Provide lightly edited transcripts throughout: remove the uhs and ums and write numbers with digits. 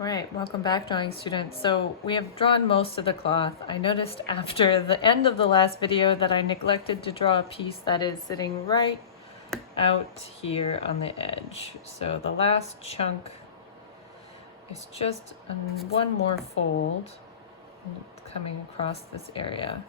All right, welcome back, drawing students. So we have drawn most of the cloth. I noticed after the end of the last video that I neglected to draw a piece that is sitting right out here on the edge. So the last chunk is just one more fold coming across this area.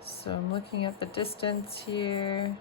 So I'm looking at the distance here,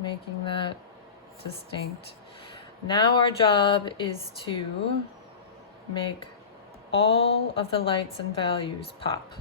making that distinct. Now our job is to make all of the lights and values pop.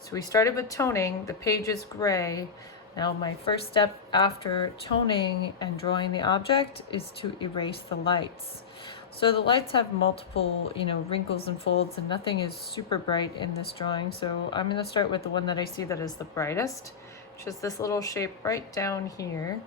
So we started with toning, the page is gray. Now my first step after toning and drawing the object is to erase the lights. So the lights have multiple, wrinkles and folds, and nothing is super bright in this drawing. So I'm gonna start with the one that I see that is the brightest, which is this little shape right down here.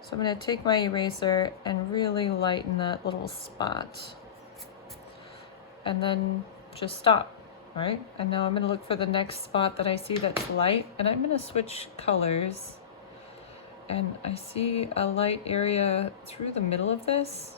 So I'm gonna take my eraser and really lighten that little spot. And then just stop, right? And now I'm gonna look for the next spot that I see that's light, and I'm gonna switch colors. And I see a light area through the middle of this.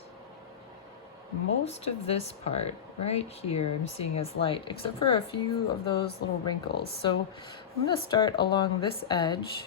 Most of this part right here I'm seeing as light, except for a few of those little wrinkles. So I'm gonna start along this edge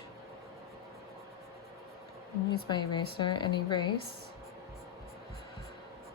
and use my eraser and erase.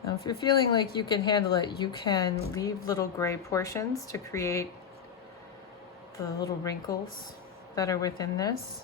Now, if you're feeling like you can handle it, you can leave little gray portions to create the little wrinkles that are within this.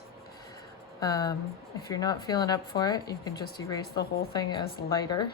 If you're not feeling up for it, you can just erase the whole thing as lighter.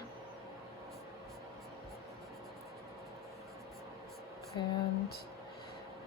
And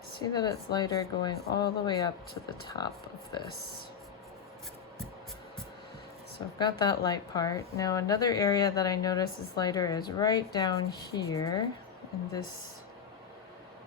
see that it's lighter going all the way up to the top of this. So I've got that light part. Now another area that I notice is lighter is right down here in this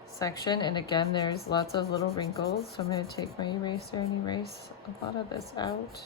section. And again, there's lots of little wrinkles. So I'm going to take my eraser and erase a lot of this out.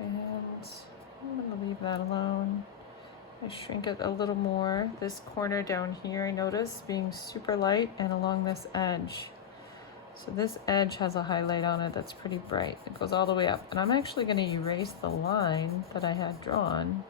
And I'm going to leave that alone. I shrink it a little more. This corner down here I notice being super light, and along this edge. So this edge has a highlight on it that's pretty bright. It goes all the way up. And I'm actually going to erase the line that I had drawn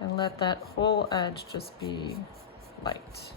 and let that whole edge just be light.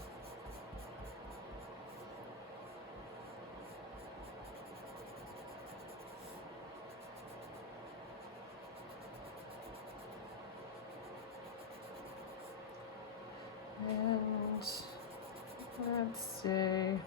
And let's see.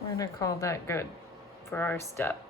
We're gonna call that good for our step.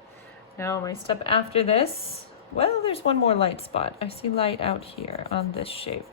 Now my step after this, well, there's one more light spot. I see light out here on this shape.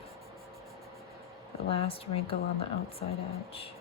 The last wrinkle on the outside edge.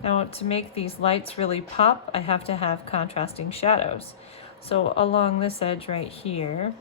Now to make these lights really pop, I have to have contrasting shadows. So along this edge right here,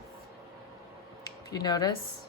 if you notice,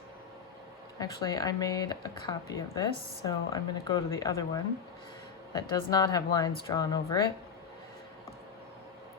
actually I made a copy of this, so I'm gonna go to the other one that does not have lines drawn over it.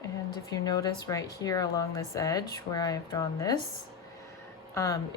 And if you notice right here along this edge where I have drawn this,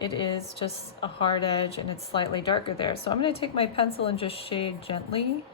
it is just a hard edge and it's slightly darker there. So I'm going to take my pencil and just shade gently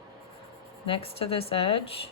next to this edge.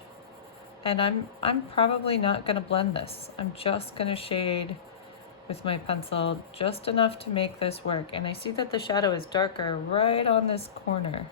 And I'm probably not going to blend this. I'm just going to shade with my pencil just enough to make this work. And I see that the shadow is darker right on this corner.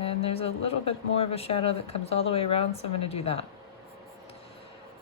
And there's a little bit more of a shadow that comes all the way around, so I'm going to do that.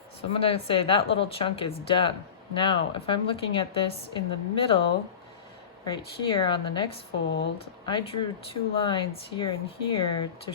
So I'm going to say that little chunk is done. Now, if I'm looking at this in the middle, right here on the next fold, I drew two lines here and here to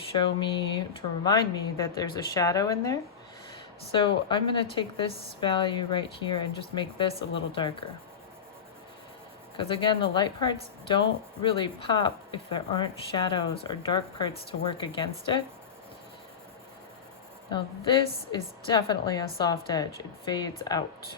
remind me that there's a shadow in there. So I'm going to take this value right here and just make this a little darker. Because again, the light parts don't really pop if there aren't shadows or dark parts to work against it. Now this is definitely a soft edge. It fades out.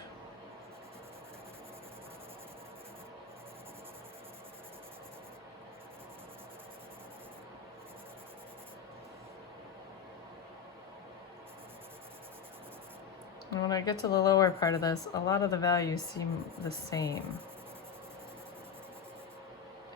And when I get to the lower part of this, a lot of the values seem the same.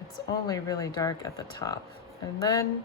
It's only really dark at the top. And then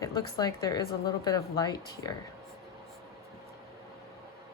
it looks like there is a little bit of light here.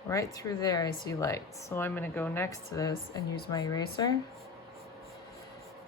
Right through there I see light. So I'm going to go next to this and use my eraser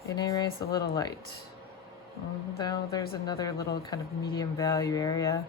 and erase a little light. Now there's another little kind of medium value area.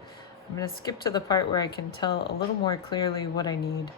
I'm going to skip to the part where I can tell a little more clearly what I need.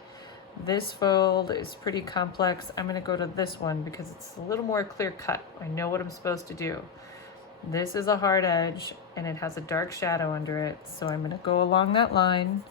This fold is pretty complex. I'm going to go to this one because it's a little more clear cut. I know what I'm supposed to do. This is a hard edge and it has a dark shadow under it. So I'm going to go along that line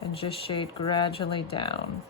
and just shade gradually down.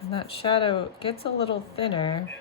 And that shadow gets a little thinner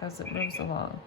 as it moves along.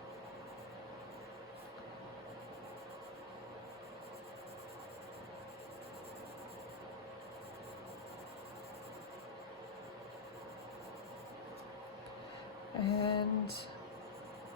And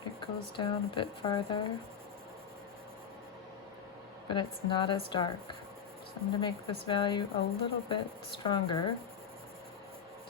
it goes down a bit farther, but it's not as dark. So I'm going to make this value a little bit stronger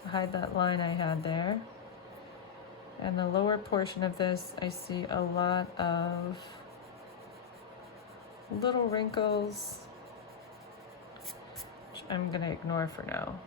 to hide that line I had there. And the lower portion of this, I see a lot of little wrinkles, which I'm going to ignore for now.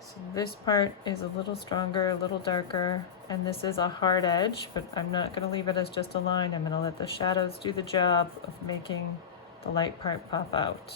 So this part is a little stronger, a little darker, and this is a hard edge, but I'm not going to leave it as just a line. I'm going to let the shadows do the job of making the light part pop out.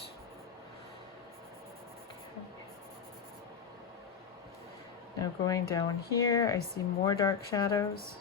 Now going down here, I see more dark shadows,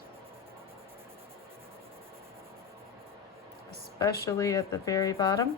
especially at the very bottom.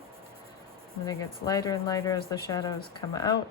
And it gets lighter and lighter as the shadows come out.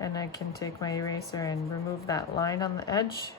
And I can take my eraser and remove that line on the edge.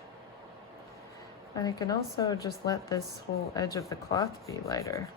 And I can also just let this whole edge of the cloth be lighter.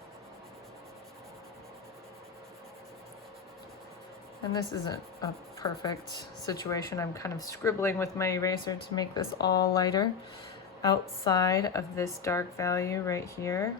And this isn't a perfect situation. I'm kind of scribbling with my eraser to make this all lighter. Outside of this dark value right here,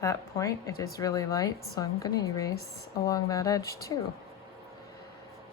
that point, it is really light, so I'm going to erase along that edge too.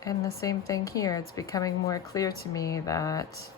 And the same thing here, it's becoming more clear to me that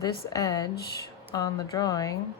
this edge on the drawing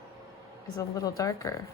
is a little darker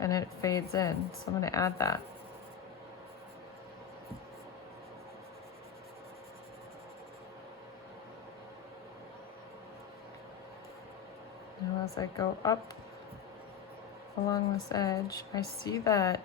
and it fades in, so I'm going to add that. Now as I go up along this edge, I see that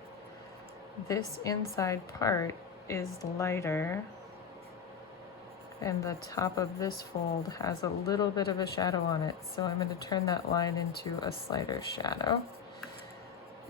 this inside part is lighter and the top of this fold has a little bit of a shadow on it, so I'm going to turn that line into a slighter shadow,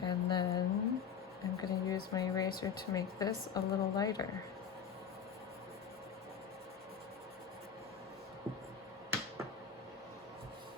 and then I'm going to use my eraser to make this a little lighter.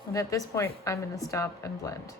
And at this point I'm going to stop and blend.